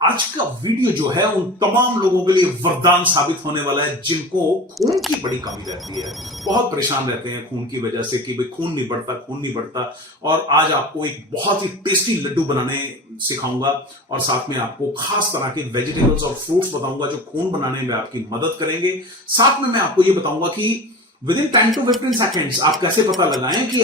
आज का वीडियो जो है उन तमाम लोगों के लिए वरदान साबित होने वाला है जिनको खून की बड़ी कमी रहती है, बहुत परेशान रहते हैं खून की वजह से कि भाई खून नहीं बढ़ता। और आज आपको एक बहुत ही टेस्टी लड्डू बनाने सिखाऊंगा और साथ में आपको खास तरह के वेजिटेबल्स और फ्रूट्स बताऊंगा जो खून बनाने में आपकी मदद करेंगे। साथ में मैं आपको ये बताऊंगा कि विद इन 10 to 15 सेकेंड्स आप कैसे पता लगाएं कि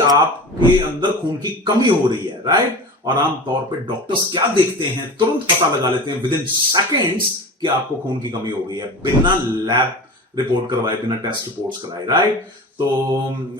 आपके अंदर खून की कमी हो रही है, राइट। और आमतौर पे डॉक्टर्स क्या देखते हैं, तुरंत पता लगा लेते हैं विद इन सेकेंड्स कि आपको खून की कमी हो गई है, बिना लैब रिपोर्ट करवाए, बिना टेस्ट रिपोर्ट्स कराए, राइट। तो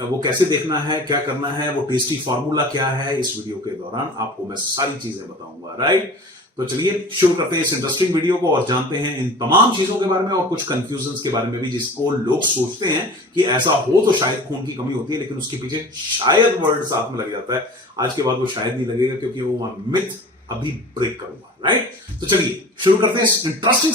वो कैसे देखना है, क्या करना है, वो टेस्टी फॉर्मूला क्या है, इस वीडियो के दौरान आपको मैं सारी चीजें बताऊंगा, राइट। तो चलिए शुरू करते हैं इस इंटरेस्टिंग वीडियो को और जानते हैं इन तमाम चीजों के बारे में और कुछ कंफ्यूजन्स के बारे में भी जिसको लोग सोचते हैं कि ऐसा हो तो शायद खून की कमी होती है, लेकिन उसके पीछे शायद वर्ड साथ में लग जाता है। आज के बाद वो शायद नहीं लगेगा क्योंकि वो मिथ अभी ब्रेक करूंगा, राइट। तो चलिए शुरू करते हैं इस इंटरेस्टिंग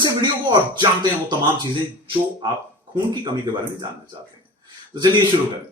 से वीडियो को और जानते हैं वो तमाम चीजें जो आप खून की कमी के बारे में जानना चाहते हैं। तो चलिए शुरू करें।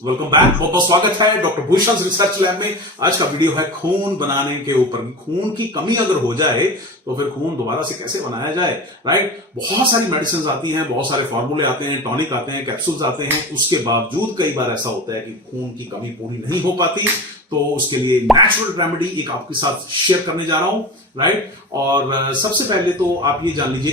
वेलकम बैक, बहुत बहुत स्वागत है डॉक्टर भूषण रिसर्च लैब में। आज का वीडियो है खून बनाने के ऊपर। खून की कमी अगर हो जाए तो फिर खून दोबारा से कैसे बनाया जाए, राइट। बहुत सारी मेडिसिन आती हैं, बहुत सारे फॉर्मूले आते हैं, टॉनिक आते हैं, कैप्सूल्स आते हैं, उसके बावजूद कई बार ऐसा होता है कि खून की कमी पूरी नहीं हो पाती। तो उसके लिए नेचुरल रेमेडी एक आपके साथ शेयर करने जा रहा हूं, राइट। और सबसे पहले तो आप ये जान लीजिए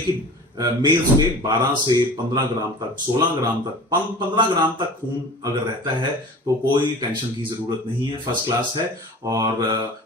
कि मेल्स में 12 से 15 ग्राम तक, 16 ग्राम तक, 15 ग्राम तक खून अगर रहता है तो कोई टेंशन की जरूरत नहीं है, फर्स्ट क्लास है। और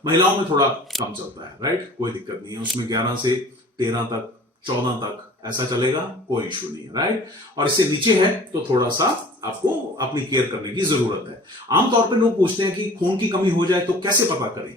महिलाओं में थोड़ा कम चलता है, राइट, कोई दिक्कत नहीं है, उसमें 11 से 13 तक, 14 तक ऐसा चलेगा, कोई इश्यू नहीं है, राइट। और इससे नीचे है तो थोड़ा सा आपको अपनी केयर करने की जरूरत है। आमतौर पर लोग पूछते हैं कि खून की कमी हो जाए तो कैसे पता करें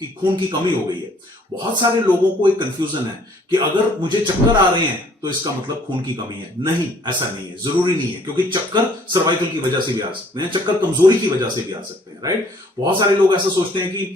कि खून की कमी हो गई है। बहुत सारे लोगों को एक कंफ्यूजन है कि अगर मुझे चक्कर आ रहे हैं तो इसका मतलब खून की कमी है। नहीं, ऐसा नहीं है, जरूरी नहीं है, क्योंकि चक्कर सर्वाइकल की वजह से भी आ सकते हैं, चक्कर कमजोरी की वजह से भी आ सकते हैं, राइट। बहुत सारे लोग ऐसा सोचते हैं कि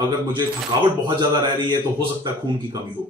अगर मुझे थकावट बहुत ज्यादा रह रही है तो हो सकता है खून की कमी हो।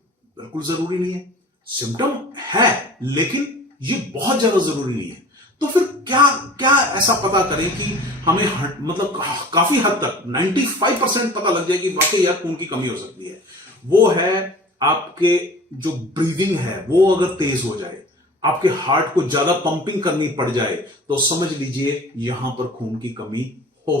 बिल्कुल जरूरी नहीं है, सिम्टम है लेकिन ये बहुत ज्यादा जरूरी नहीं है। तो फिर क्या क्या ऐसा पता करें कि हमें मतलब काफी हद तक 95% पता लग जाए कि वाकई यार खून की कमी हो सकती है। वो है आपके जो ब्रीदिंग है वो अगर तेज हो जाए, आपके हार्ट को ज्यादा पंपिंग करनी पड़ जाए तो समझ लीजिए यहां पर खून की कमी हो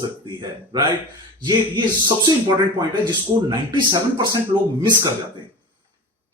सकती है, राइट। ये सबसे इंपॉर्टेंट पॉइंट है जिसको 97% लोग मिस कर जाते हैं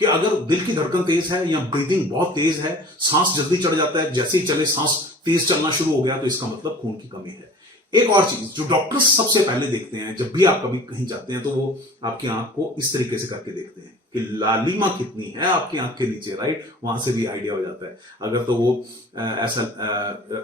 कि अगर दिल की धड़कन तेज है या ब्रीदिंग बहुत तेज है, सांस जल्दी चढ़ जाता है, जैसे ही चले सांस तेज चलना शुरू हो गया तो इसका मतलब खून की कमी है। एक और चीज जो डॉक्टर सबसे पहले देखते हैं जब भी आप कभी कहीं जाते हैं तो वो आपकी आंख को इस तरीके से करके देखते हैं कि लालिमा कितनी है आपकी आंख के नीचे, राइट। वहां से भी आइडिया हो जाता है। अगर तो वो ऐसा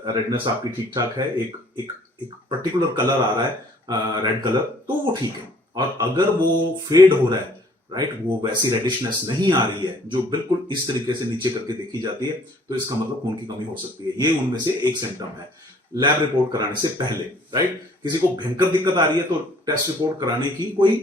रेडनेस आपकी ठीक ठाक है, एक एक एक पर्टिकुलर कलर आ रहा है, रेड कलर, तो वो ठीक है। और अगर वो फेड हो रहा है, राइट, वो वैसी रेडिशनेस नहीं आ रही है जो बिल्कुल इस तरीके से नीचे करके देखी जाती है, तो इसका मतलब खून की कमी हो सकती है। ये उनमें से एक सिम्टम है लैब रिपोर्ट कराने से पहले, राइट। किसी को भयंकर दिक्कत आ रही है तो टेस्ट रिपोर्ट कराने की कोई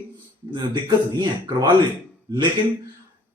दिक्कत नहीं है, करवा लें। लेकिन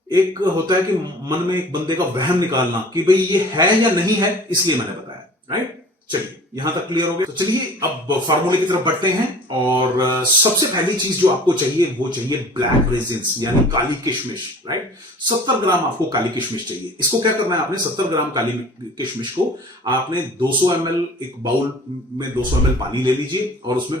एक होता है कि मन में एक बंदे का वहम निकालना कि भाई ये है या नहीं है, इसलिए मैंने बताया, राइट। चलिए यहां तक क्लियर हो गया। तो चलिए अब फार्मूले की तरफ बढ़ते हैं। और सबसे पहली चीज जो आपको चाहिए वो चाहिए ब्लैक रेजिन्स यानी काली किशमिश, राइट। 70 ग्राम आपको काली किशमिश चाहिए। इसको क्या करना है आपने, 70 ग्राम काली किशमिश को आपने 200 ml एक बाउल में 200 ml पानी ले लीजिए और उसमें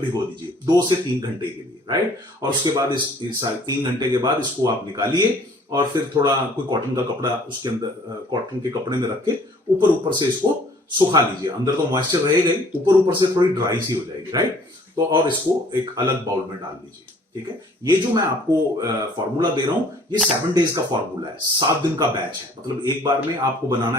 भिगो दीजिए 2 से 3 घंटे के लिए, राइट। और उसके बाद इस 3 घंटे के बाद इसको आप निकालिए और फिर थोड़ा कोई कॉटन का कपड़ा उसके अंदर, कॉटन के कपड़े में रख के ऊपर से इसको सुखा लीजिए। अंदर तो मॉइस्चर रहेगा ही, ऊपर से थोड़ी ड्राई सी हो जाएगी, राइट। तो और इसको एक अलग बाउल में डाल लीजिए, ठीक है। ये जो मैं आपको फॉर्मूला दे रहा हूं ये 7 डेज का फॉर्मूला है, 7 दिन का बैच है। मतलब एक बार में आपको बनाना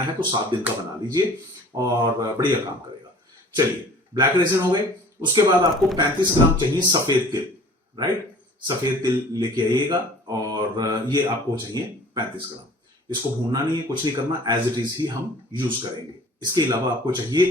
है तो 7 दिन का बना लीजिए और बढ़िया काम करेगा। चलिए ब्लैक रेजिन हो गए। उसके बाद आपको 35 ग्राम चाहिए सफेद तिल, राइट। सफेद तिल लेके आइएगा और ये आपको चाहिए 35 ग्राम। इसको भूनना नहीं है, कुछ नहीं करना, एज इट इज ही हम यूज करेंगे। इसके अलावा आपको चाहिए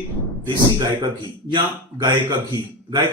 देसी गाय का घी या गाय का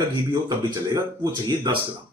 घी भी हो तब भी चलेगा, वो चाहिए 10 ग्राम।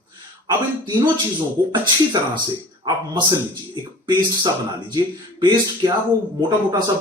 अब इन तीनों चीजों को अच्छी तरह से आप मसल लीजिए, एक पेस्ट सा बना लीजिए। पेस्ट क्या, वो मोटा मोटा सा,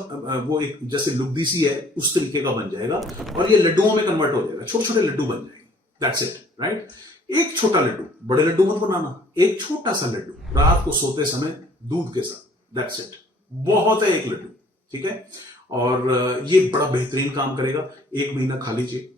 वो एक जैसे लुगदी सी है उस तरीके का बन जाएगा और ये लड्डुओं में कन्वर्ट हो जाएगा, छोटे छोटे लड्डू बन जाएंगे, दैट्स इट, राइट। एक छोटा लड्डू, बड़े लड्डू मत बनाना, एक छोटा सा लड्डू रात को सोते समय दूध के साथ, दैट्स इट, बहुत है एक लड्डू, ठीक है। और ये बड़ा बेहतरीन काम करेगा। 1 महीना खा लीजिए,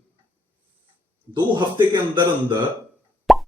2 हफ्ते के अंदर अंदर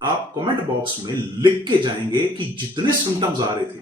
आप कमेंट बॉक्स में लिख के जाएंगे कि जितने सिम्टम्स आ रहे थे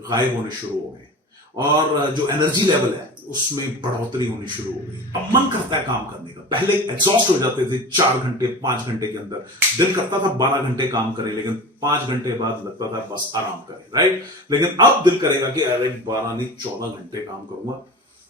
गायब होने शुरू हो गए, और जो एनर्जी लेवल है उसमें बढ़ोतरी होनी शुरू हो गई। अब मन करता है काम करने का। पहले एग्जॉस्ट हो जाते थे 4 घंटे 5 घंटे के अंदर, दिल करता था 12 घंटे काम करें, लेकिन 5 घंटे बाद लगता था बस आराम करें, राइट। लेकिन अब दिल करेगा कि अरे 12 नहीं 14 घंटे काम करूंगा,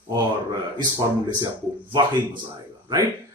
और इस फॉर्मूले से आपको वाकई मजा आएगा, राइट।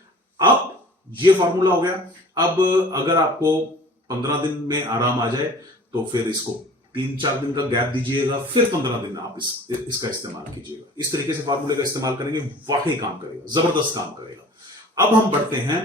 अब ये फॉर्मूला हो गया। अब अगर आपको 15 दिन में आराम आ जाए तो फिर इसको 3-4 दिन का गैप दीजिएगा, फिर 15 दिन आप इसका इस्तेमाल कीजिएगा। इस तरीके से फार्मूले का इस्तेमाल करेंगे, वाकई काम करेगा, जबरदस्त काम करेगा। अब हम बढ़ते हैं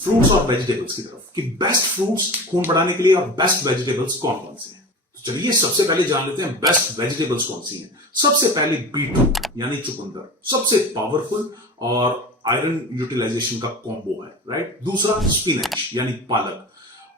फ्रूट्स और वेजिटेबल्स की तरफ कि बेस्ट फ्रूट्स खून बढ़ाने के लिए और बेस्ट वेजिटेबल्स कौन कौन से हैं। तो चलिए सबसे पहले जान लेते हैं बेस्ट वेजिटेबल्स कौन सी हैं। सबसे पहले बीटरूट यानी चुकंदर, सबसे पावरफुल और आयरन यूटिलाइजेशन का कॉम्बो है, राइट। दूसरा स्पिनच यानी पालक,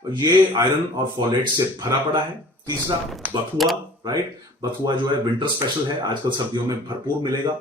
ये आयरन और फॉलेट से भरा पड़ा है। तीसरा बथुआ, राइट, बथुआ जो है विंटर स्पेशल है, आजकल सर्दियों में भरपूर मिलेगा।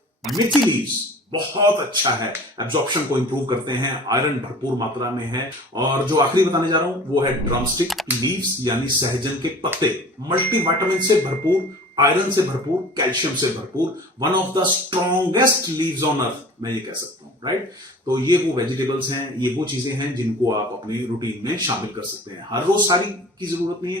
मेथी लीव्स बहुत अच्छा है, एब्जॉर्प्शन को इंप्रूव करते हैं, आयरन भरपूर मात्रा में है। और जो आखिरी बताने जा रहा हूं वो है ड्रमस्टिक लीव्स यानी सहजन के पत्ते, मल्टीविटामिन से भरपूर, आयरन से भरपूर, कैल्शियम से भरपूर, one of the strongest leaves on earth, मैं ये कह सकता हूं, राइट। तो ये वो वेजिटेबल्स हैं, ये वो चीजें हैं जिनको आप अपनी रूटीन में शामिल कर सकते हैं। हर रोज सारी की जरूरत नहीं है,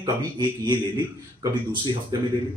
कभी एक ये ले ली, कभी दूसरी हफ्ते में ले ली।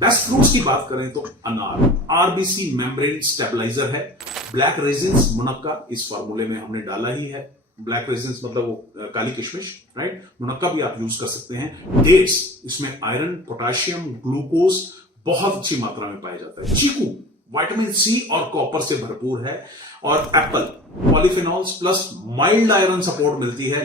बेस्ट फ्रूट्स की बात करें तो अनार, आरबीसी मेम्ब्रेन स्टेबलाइजर है। ब्लैक रेजिन्स, मुनक्का इस फॉर्मूले में हमने डाला ही है। ब्लैक रेजिन्स मतलब वो काली किशमिश, राइट। मुनक्का भी आप यूज कर सकते हैं। डेट्स, इसमें आयरन, पोटाशियम, ग्लूकोज बहुत अच्छी मात्रा में पाया जाता है। चीकू विटामिन सी और कॉपर से भरपूर है। और Apple, polyphenols plus mild iron support मिलती है,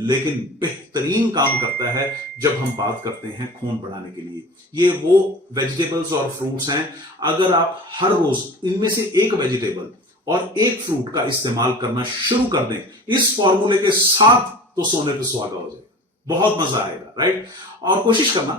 लेकिन बेहतरीन काम करता है जब हम बात करते हैं खून बढ़ाने के लिए। ये वो वेजिटेबल्स और फ्रूट्स हैं, अगर आप हर रोज इनमें से एक वेजिटेबल और एक फ्रूट का इस्तेमाल करना शुरू कर दें इस फॉर्मूले के साथ, तो सोने पे सुहागा हो जाए, बहुत मजा आएगा, राइट। और कोशिश करना,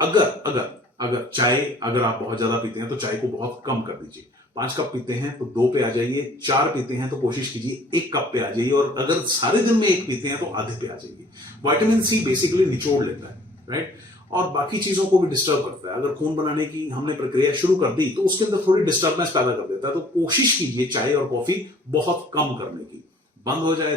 अगर चाय अगर आप बहुत ज्यादा पीते हैं तो चाय को बहुत कम कर दीजिए। 5 कप पीते हैं तो 2 पे आ जाइए, 4 पीते हैं तो कोशिश कीजिए 1 कप पे आ जाइए, और अगर सारे दिन में 1 पीते हैं तो आधे पे आ जाइए। विटामिन सी बेसिकली निचोड़ लेता है, राइट, और बाकी चीजों को भी डिस्टर्ब करता है। अगर खून बनाने की हमने प्रक्रिया शुरू कर दी तो उसके अंदर थोड़ी डिस्टर्बेंस पैदा कर देता है। तो कोशिश कीजिए चाय और कॉफी बहुत कम करने की। बंद हो जाए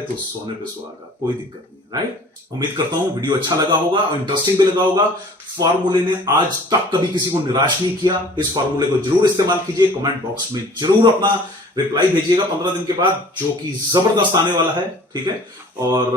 तो सोने पे सुहागा, कोई दिक्कत नहीं, राइट। उम्मीद करता हूं वीडियो अच्छा लगा होगा और इंटरेस्टिंग भी लगा होगा। फॉर्मूले ने आज तक कभी किसी को निराश नहीं किया। इस फॉर्मूले को जरूर इस्तेमाल कीजिए। कमेंट बॉक्स में जरूर अपना रिप्लाई भेजिएगा 15 दिन के बाद, जो कि जबरदस्त आने वाला है, ठीक है। और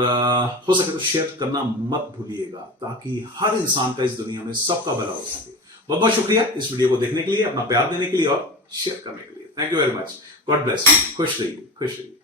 हो सके तो शेयर करना मत भूलिएगा, ताकि हर इंसान का इस दुनिया में सबका भला हो सके। बहुत बहुत शुक्रिया इस वीडियो को देखने के लिए, अपना प्यार देने के लिए और शेयर करने के लिए। Thank you very much. God bless you. खुश रहिए, खुश रहिए।